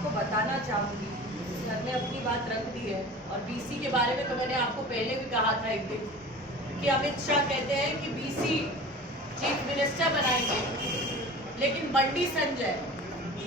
आपको बताना चाहूंगी, सर ने अपनी बात रख दी है। और बीसी के बारे में तो मैंने आपको पहले भी कहा था एक दिन कि अमित शाह कहते हैं कि बीसी चीफ मिनिस्टर बनाएंगे, लेकिन बंडी संजय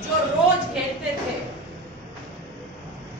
जो रोज घेरते थे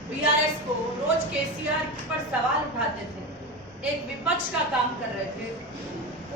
बीआरएस को, रोज केसीआर पर सवाल उठाते थे, एक विपक्ष का काम कर रहे थे,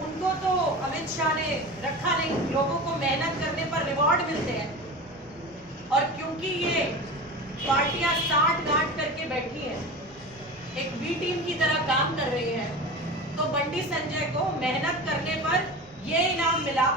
उनको तो अमित शाह ने रखा नहीं। लोगों को मेहनत करने पर रिवॉर्ड मिलते हैं, और क्योंकि ये पार्टियां साठ गांठ करके बैठी हैं, एक बी टीम की तरह काम कर रही हैं, तो बंडी संजय को मेहनत करने पर ये इनाम मिला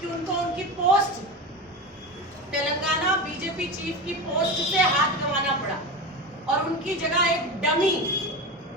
कि उनको उनकी पोस्ट, तेलंगाना बीजेपी चीफ की पोस्ट से हाथ गंवाना पड़ा, और उनकी जगह एक डमी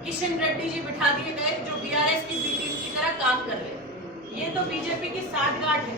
किशन रेड्डी जी बिठा दिए गए जो बीआरएस की बी टीम की तरह काम कर रहे। ये तो बीजेपी की साठगांठ है।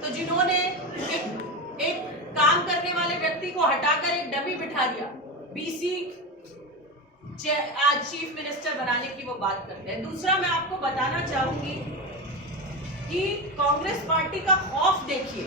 तो जिन्होंने एक काम करने वाले व्यक्ति को हटाकर एक डमी बिठा दिया, बीसी आज चीफ मिनिस्टर बनाने की वो बात करते हैं। दूसरा, मैं आपको बताना चाहूंगी कि कांग्रेस पार्टी का खौफ देखिए।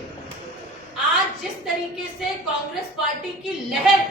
आज जिस तरीके से कांग्रेस पार्टी की लहर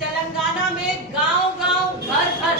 तेलंगाना में गांव-गांव, घर-घर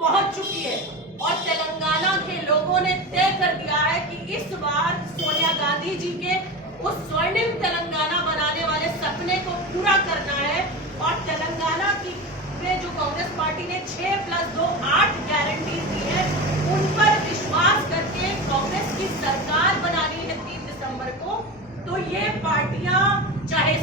पहुंच चुकी है, और तेलंगाना के लोगों ने तय कर दिया है कि इस बार सोनिया गांधी जी के उस स्वर्णिम तेलंगाना बनाने वाले सपने को पूरा करना है। और तेलंगाना की में जो कांग्रेस पार्टी ने 6+2 8 गारंटीज दी है, उन पर विश्वास करके कांग्रेस की सरकार बनानी है 3 दिसंबर को। तो ये पार्टियां, चाहे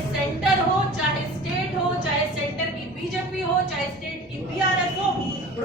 सेंटर हो, चाहे स्टेट हो, चाहे सेंटर की बीजेपी हो, चाहे स्टेट की बीआरएस हो,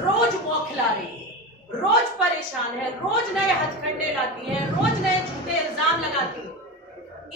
रोज बौखला रही है, रोज परेशान है, रोज नए हथकंडे लाती है, रोज नए झूठे इल्जाम लगाती है।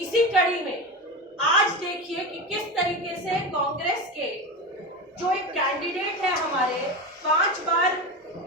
इसी कड़ी में आज देखिए कि किस तरीके से कांग्रेस के जो एक कैंडिडेट है, हमारे 5 बार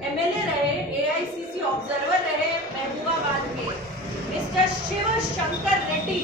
एमएलए रहे, एआईसीसी ऑब्जर्वर रहे महबूबाबाद के, मिस्टर शिव शंकर रेड्डी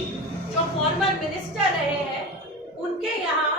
जो फॉर्मर मिनिस्टर रहे हैं, उनके यहाँ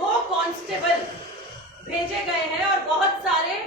2 कांस्टेबल भेजे गए हैं, और बहुत सारे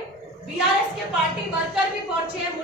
बीआरएस के पार्टी वर्कर भी पहुंचे हैं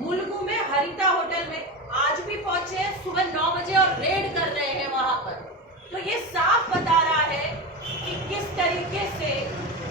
मुलुगु में हरिता होटल में आज भी पहुंचे हैं सुबह 9 बजे, और रेड कर रहे हैं वहां पर। तो ये साफ बता रहा है कि किस तरीके से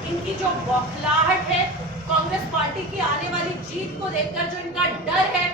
इनकी जो बौखलाहट है, कांग्रेस पार्टी की आने वाली जीत को देखकर जो इनका डर है,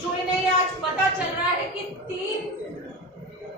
जो इन्हें आज पता चल रहा है कि 3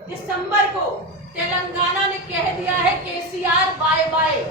दिसंबर को तेलंगाना ने कह दिया है KCR bye bye,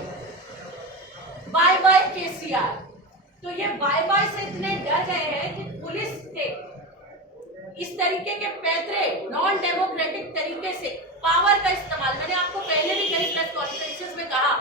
bye bye KCR. तो ये बाय बाय से इतने डर गए हैं कि पुलिस के इस तरीके के पैतरे नॉन डेमोक्रेटिक तरीके से पावर का इस्तेमाल, मैंने आपको पहले भी कई प्रेस कॉन्फ्रेंसेस में कहा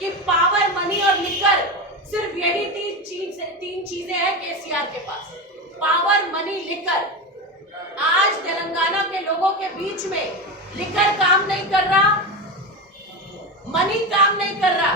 कि पावर, मनी और लिकर, सिर्फ यही 3 चीजें हैं केसीआर के पास, पावर, मनी, लिकर। आज तेलंगाना के लोगों के बीच में लिकर काम नहीं कर रहा, मनी काम नहीं कर रहा,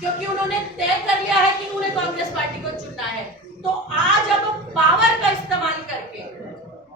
क्योंकि उन्होंने तय कर लिया है कि उन्हें कांग्रेस पार्टी को चुनना है। तो आज अब पावर का इस्तेमाल करके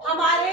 हमारे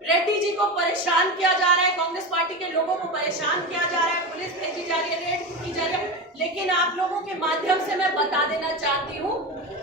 रेड्डी जी को परेशान किया जा रहा है, कांग्रेस पार्टी के लोगों को परेशान किया जा रहा है, पुलिस भेजी जा रही है, रेड की जा रही है। लेकिन आप लोगों के माध्यम से मैं बता देना चाहती हूँ,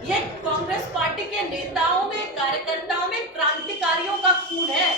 ये कांग्रेस पार्टी के नेताओं में, कार्यकर्ताओं में क्रांतिकारियों का खून है।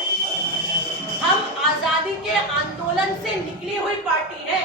हम आजादी के आंदोलन से निकली हुई पार्टी है,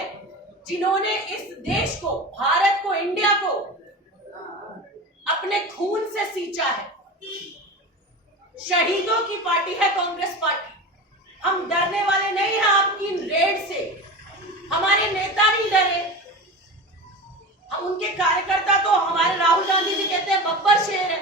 जिन्होंने इस देश को, भारत को, इंडिया को अपने खून से सींचा है। शहीदों की पार्टी है कांग्रेस पार्टी। हम डरने वाले नहीं हैं आपकी रेड से, हमारे नेता नहीं डरे, हम उनके कार्यकर्ता तो हमारे राहुल गांधी जी कहते हैं बब्बर शेर है।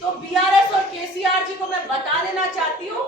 तो बीआरएस और केसीआर जी को मैं बता देना चाहती हूँ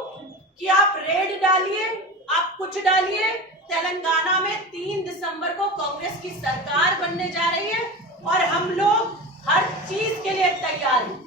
कि आप रेड डालिए, आप कुछ डालिए, तेलंगाना में 3 दिसंबर को कांग्रेस की सरकार बनने जा रही है, और हम लोग हर चीज के लिए तैयार हैं,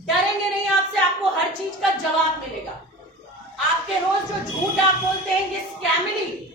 डरेंगे नहीं आपसे, आपको हर चीज का जवाब मिलेगा। आपके रोज जो झूठ आप बोलते हैं, ये स्कैमली,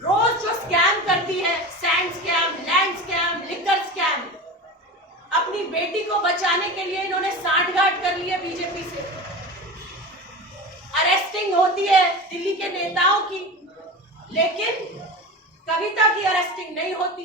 रोज जो स्कैम करती है, sand scam, land scam, liquor scam, अपनी बेटी को बचाने के लिए इन्होंने साठगांठ कर ली है बीजेपी से। अरेस्टिंग होती है दिल्ली के नेताओं की, लेकिन कविता की अरेस्टिंग नहीं होती।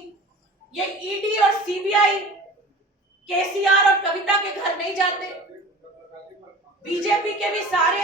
ये ईडी और सीबीआई केसीआर और कविता के घर नहीं जाते। बीजेपी के भी सारे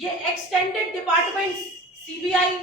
ये एक्सटेंडेड डिपार्टमेंट्स, सीबीआई,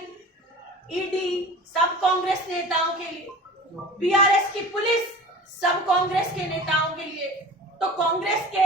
ईडी, सब कांग्रेस नेताओं के लिए, बीआरएस की पुलिस सब कांग्रेस के नेताओं के लिए। तो कांग्रेस के